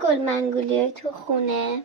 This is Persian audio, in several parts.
خانم گل منگولیای تو خونه.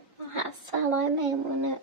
سلام میمونه.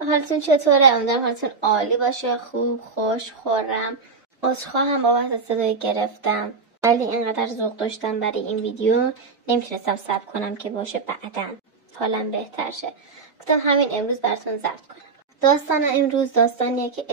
حالتون چطوره؟ امیدوارم حالتون عالی باشه، خوب، خوش، خورم. عذرخواهم بابت صدای گرفتم، ولی اینقدر ذوق داشتم برای این ویدیو نمیتونستم صبر کنم که باشه بعداً حالم بهتر شه. گفتم همین امروز براتون ضبط کنم. داستان امروز داستانیه که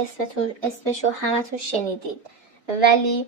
اسمشو همتون شنیدید، ولی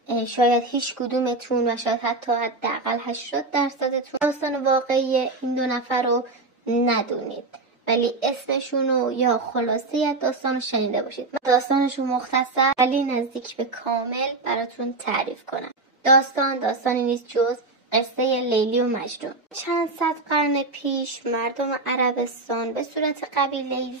شاید هیچ کدومتون و شاید حداقل 80% داستان واقعی این دو نفر رو ندونید، ولی اسمشون رو یا خلاصه از داستان رو شنیده باشید. من داستانشون مختصر ولی نزدیک به کامل براتون تعریف کنم. داستانی نیست جز قصه لیلی و مجنون. چند صد قرن پیش مردم عربستان به صورت قبیله‌ای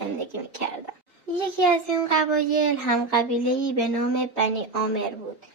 زندگی می‌کردند. یکی از این قبایل هم قبیله‌ای به نام بنی عامر بود.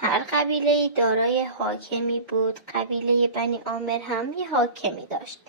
هر قبیله‌ای دارای حاکمی بود. قبیله بنی عامر هم یه حاکمی داشت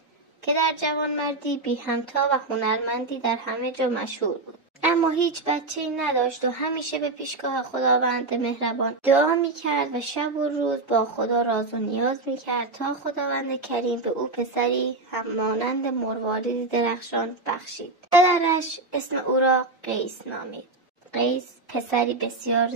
که در جوانمردی بی همتا و هنرمندی در همه جا مشهور بود، اما هیچ بچه‌ای نداشت و همیشه به پیشگاه خداوند مهربان دعا می‌کرد و شب و روز با خدا راز و نیاز می‌کرد تا خداوند کریم به او پسری هم مانند مروارید درخشان بخشید. پدرش اسم او را قیس نامید. قیس پسری بسیار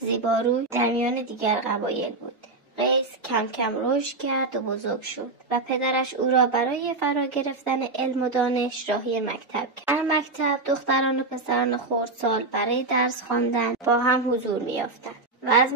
زیباروی در میان دیگر قبایل بود. قیس کم کم رشد کرد و بزرگ شد و پدرش او را برای فرا گرفتن علم و دانش راهی مکتب کرد. در مکتب دختران و پسران خردسال برای درس خواندن با هم حضور می‌یافتند و از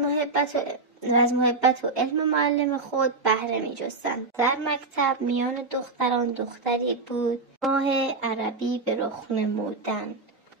محبت و علم معلم خود بهره می‌جستند. در مکتب میان دختران دختری بود ماه عربی به رخ نمودن،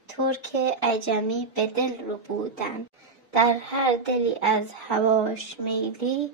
ترک عجمی به دل رو بودن، در هر دلی از هواش میلی،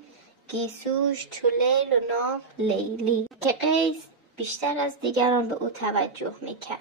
گیسوش چو لیل و نام لیلی. که قیس بیشتر از دیگران به او توجه میکرد،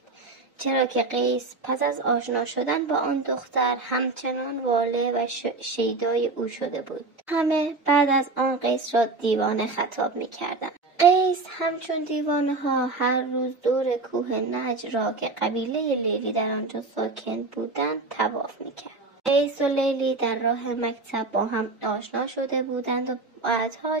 چرا که قیس پس از آشنا شدن با آن دختر همچنان واله و شیدای او شده بود. همه بعد از آن قیس را دیوانه خطاب میکردند. قیس همچون دیوانه ها هر روز دور کوه نج را که قبیله لیلی در آنجا ساکن بودند طواف میکرد. قیس و لیلی در راه مکتب با هم آشنا شده بودند و بعدها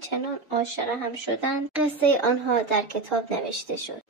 چندان عاشق هم شدند قصه آنها در کتاب نوشته شد.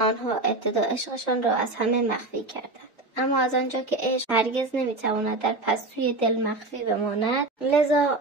آنها ابتدا عشقشان را از همه مخفی کردند، اما از آنجا که عشق هرگز نمیتواند در پستوی دل مخفی بماند، لذا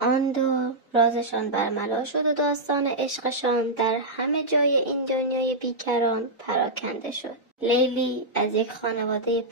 آن دو رازشان برملا شد و داستان عشقشان در همه جای این دنیای بیکران پراکنده شد. لیلی از یک خانواده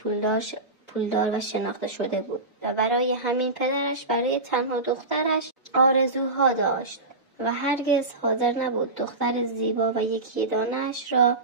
پولدار و شناخته شده بود و برای همین پدرش برای تنها دخترش آرزوها داشت و هرگز حاضر نبود دختر زیبا و یکی دانه‌اش را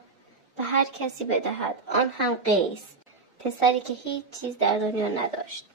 به هر کسی بدهد، آن هم قیس، پسری که هیچ چیز در دنیا نداشت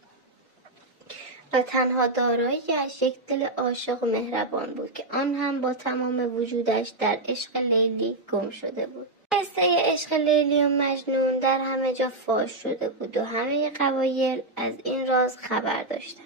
و تنها دارایی‌اش یک دل عاشق و مهربان بود که آن هم با تمام وجودش در عشق لیلی گم شده بود. قصه عشق لیلی و مجنون در همه جا فاش شده بود و همه قبایل از این راز خبر داشتند.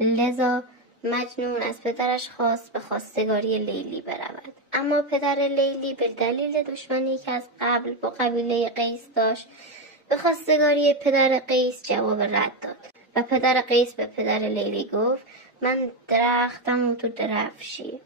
لذا مجنون از پدرش خواست به خواستگاری لیلی برود، اما پدر لیلی به دلیل دشمنی که از قبل با قبیله قیس داشت به خواستگاری پدر قیس جواب رد داد و پدر قیس به پدر لیلی گفت من درختم و تو درفشی،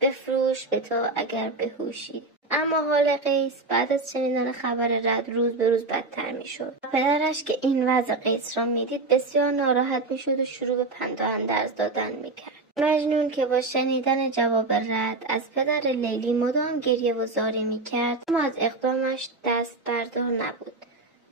بفروش به تا اگر بهوشی. اما حال قیس بعد از شنیدن خبر رد روز به روز بدتر می شد. پدرش که این وضع قیس را می دید بسیار ناراحت می شد و شروع به پند و اندرز دادن می کرد. مجنون که با شنیدن جواب رد از پدر لیلی مدام گریه و زاری می کرد، اما از اقدامش دست بردار نبود.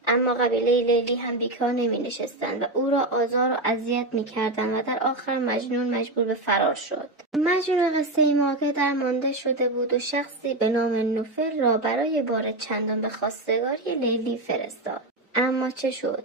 اما قبیله لیلی هم بیکار نمی نشستند و او را آزار و اذیت می کردند و در آخر مجنون مجبور به فرار شد. مجنون قصه ما که درمانده شده بود و شخصی به نام نوفل را برای بار چندم به خواستگاری لیلی فرستاد. اما چه شد؟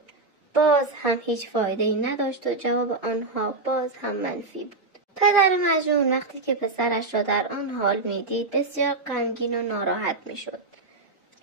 باز هم هیچ فایده‌ای نداشت و جواب آنها باز هم منفی بود. پدر مجنون وقتی که پسرش را در آن حال می دید بسیار غمگین و ناراحت می شد.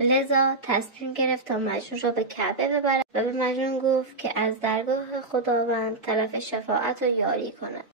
لذا تصمیم گرفت تا مجنون را به کعبه ببرد و به مجنون گفت که از درگاه خداوند طلب شفاعت و یاری کند.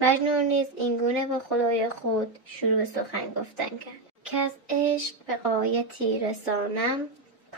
مجنون نیز اینگونه با خدای خود شروع به سخن گفتن کرد که از عشق به غایتی رسانم،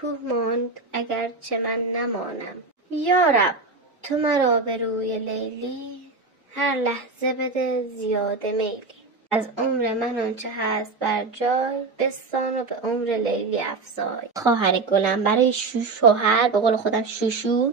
کوه ماند اگر چه من نمانم. یا رب تو مرا به روی لیلی، هر لحظه بده زیاده میلی. از عمر من آنچه هست بر جای، بستان و به عمر لیلی افزای. خواهر گلم برای شوهر به قول خودم شوشو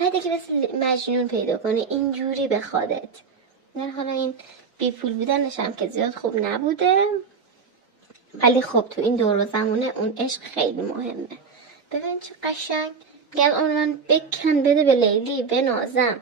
بعد که مثل مجنون پیدا کنه اینجوری بخوادت. من حالا این بی پول بودنش هم که زیاد خوب نبوده، ولی خب تو این دور و زمونه اون عشق خیلی مهمه. ببین چه قشنگ میگه عمر من بکن بده به لیلی بنازم.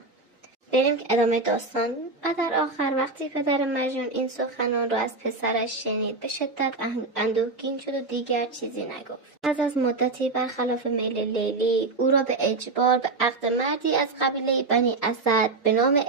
بریم که ادامه داستان. و در آخر وقتی پدر مجنون این سخنان رو از پسرش شنید به شدت اندوهگین شد و دیگر چیزی نگفت. از مدتی برخلاف میل لیلی او را به اجبار به عقد مردی از قبیله بنی اسد به نام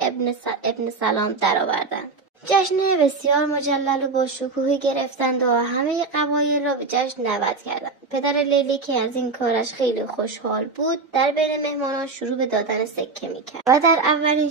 ابن سلام درآوردند. جشن بسیار مجلل و با شکوهی گرفتند و همه قبایل را به جشن دعوت کردند. پدر لیلی که از این کارش خیلی خوشحال بود در بین مهمانان شروع به دادن سکه میکرد و در اولین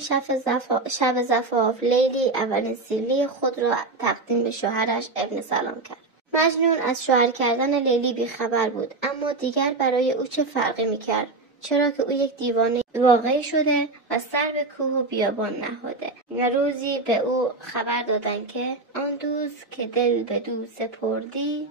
شب زفاف لیلی اولین سیلی خود را تقدیم به شوهرش ابن سلام کرد. مجنون از شوهر کردن لیلی بیخبر بود، اما دیگر برای او چه فرقی میکرد، چرا که او یک دیوانه واقعی شده و سر به کوه و بیابان نهاده. روزی به او خبر دادن که آن دوست که دل به دو سپردی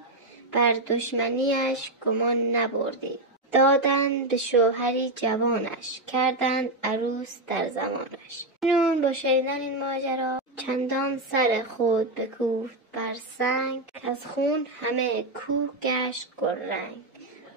بر دشمنیش گمان نبردی. دادن به شوهری جوانش، کردند عروس در زمانش. نون با شنیدن این ماجرا چندان سر خود بکوفت بر سنگ که از خون همه کوه گشت گلرنگ.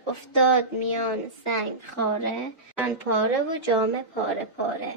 افتاد میان سنگ خاره، آن پاره و جامه پاره پاره.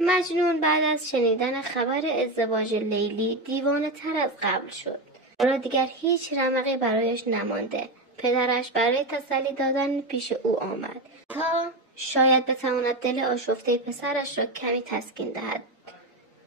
مجنون بعد از شنیدن خبر ازدواج لیلی دیوانه تر از قبل شد. حالا دیگر هیچ رمقی برایش نمانده. پدرش برای تسلی دادن پیش او آمد تا شاید بتواند دل آشفته پسرش را کمی تسکین دهد.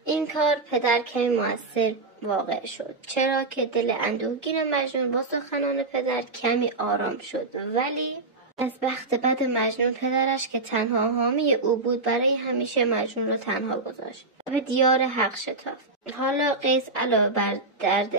این کار پدر کمی مؤثر واقع شد، چرا که دل اندوهگین مجنون با سخنان پدر کمی آرام شد. ولی از بخت بد مجنون پدرش که تنها حامی او بود برای همیشه مجنون را تنها گذاشت و به دیار حق شتافت. حالا قیس علاوه بر درد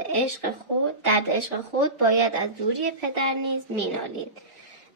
عشق خود باید از دوری پدر نیز مینالید.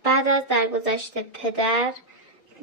بعد از درگذشت پدر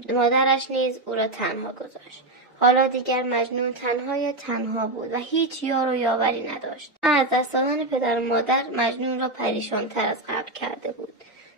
مادرش نیز او را تنها گذاشت. حالا دیگر مجنون تنها بود و هیچ یار و یاوری نداشت. از دست دادن پدر و مادر مجنون را پریشان تر از قبل کرده بود.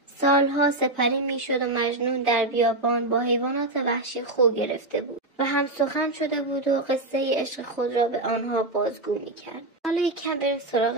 سالها سپری میشد و مجنون در بیابان با حیوانات وحشی خو گرفته بود و هم سخن شده بود و قصه عشق خود را به آنها بازگو میکرد. حالا یکم بریم سراغ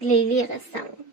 لیلی قصه‌مون.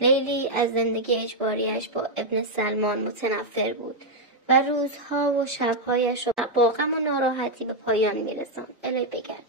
لیلی از زندگی اجباریش با ابن سلمان متنفر بود و روزها و شبهایش را با غم و ناراحتی به پایان میرساند. الهی بگردم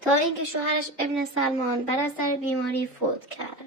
تا اینکه شوهرش ابن سلمان بر اثر بیماری فوت کرد.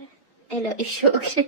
الهی شکر.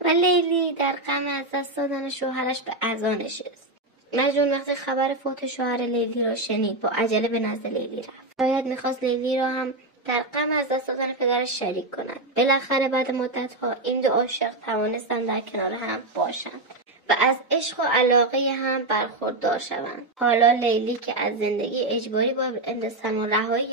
و لیلی در غم از دست دادن شوهرش به عزا نشست. مجنون وقتی خبر فوت شوهر لیلی را شنید با عجله به نزد لیلی رفت. شاید میخواست لیلی را هم در غم از دست دادن پدرش شریک کند. بالاخره بعد مدت‌ها این دو عاشق توانستند در کنار هم باشند و از عشق و علاقه هم برخوردار شوند. حالا لیلی که از زندگی اجباری با ابن سلمان رهایی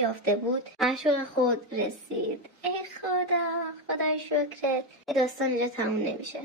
یافته بود معشوق خود رسید. ای خدا شکرت. این داستان اینجا تموم نمیشه.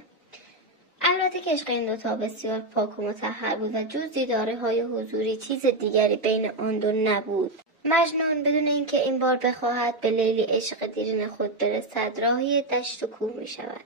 البته که عشق این دوتا بسیار پاک و مطهر بود و جز دیداره های حضوری چیز دیگری بین آن دو نبود. مجنون بدون اینکه این بار بخواهد به لیلی عشق دیرین خود برسد راهی دشت و کوه می شود.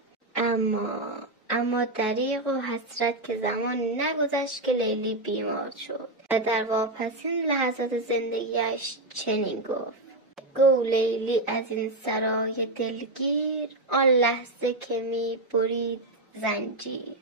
اما دریغ و حسرت که زمان نگذشت که لیلی بیمار شد و در واپسین لحظات زندگیش چنین گفت: گو لیلی از این سرای دلگیر، آن لحظه که می برید زنجیر.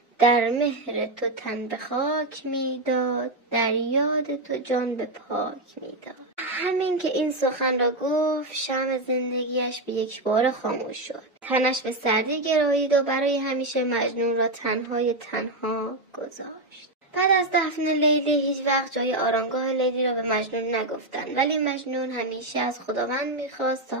در مهر تو تن به خاک میداد، در یاد تو جان به پاک میداد. همین که این سخن را گفت شمع زندگیش به یک بار خاموش شد. تنش به سردی گرایید و برای همیشه مجنون را تنها گذاشت. بعد از دفن لیلی هیچ وقت جای آرامگاه لیلی را به مجنون نگفتند، ولی مجنون همیشه از خداوند میخواست تا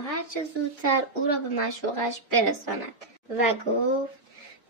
هرچه زودتر او را به معشوقش برساند و گفت: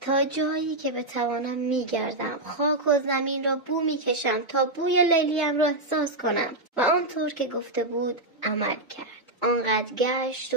تا جایی که بتوانم میگردم، خاک و زمین را بو میکشم تا بوی لیلیم را احساس کنم. و آنطور که گفته بود عمل کرد. آنقدر گشت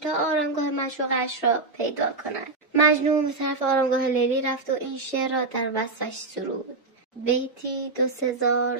تا آرامگاه معشوقش را پیدا کند. مجنون به طرف آرامگاه لیلی رفت و این شعر را در وصفش سرود: بیتی 2 3 زار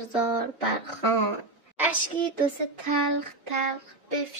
برخوان، اشکی 2 3 تلخ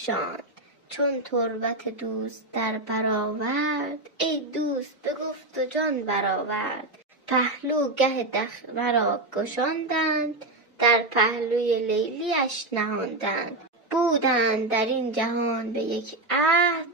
برافشاند. چون تربت دوست در برآورد، ای دوست بگفت و جان برآورد. پهلو گه دخمه را گشاندند، در پهلوی لیلیش نهاندند. بودند در این جهان به یک عهد،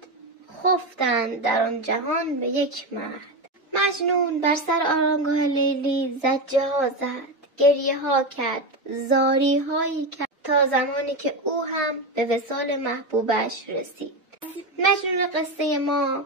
خفتند در آن جهان به یک مهد. مجنون بر سر آرامگاه لیلی زجه ها زد، گریه ها کرد، زاری هایی کرد، تا زمانی که او هم به وصال محبوبش رسید. مجنون قصه ما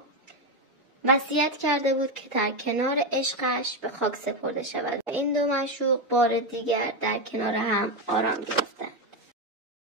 وصیت کرده بود که در کنار عشقش به خاک سپرده شود و این دو معشوق بار دیگر در کنار هم آرام گرفتند.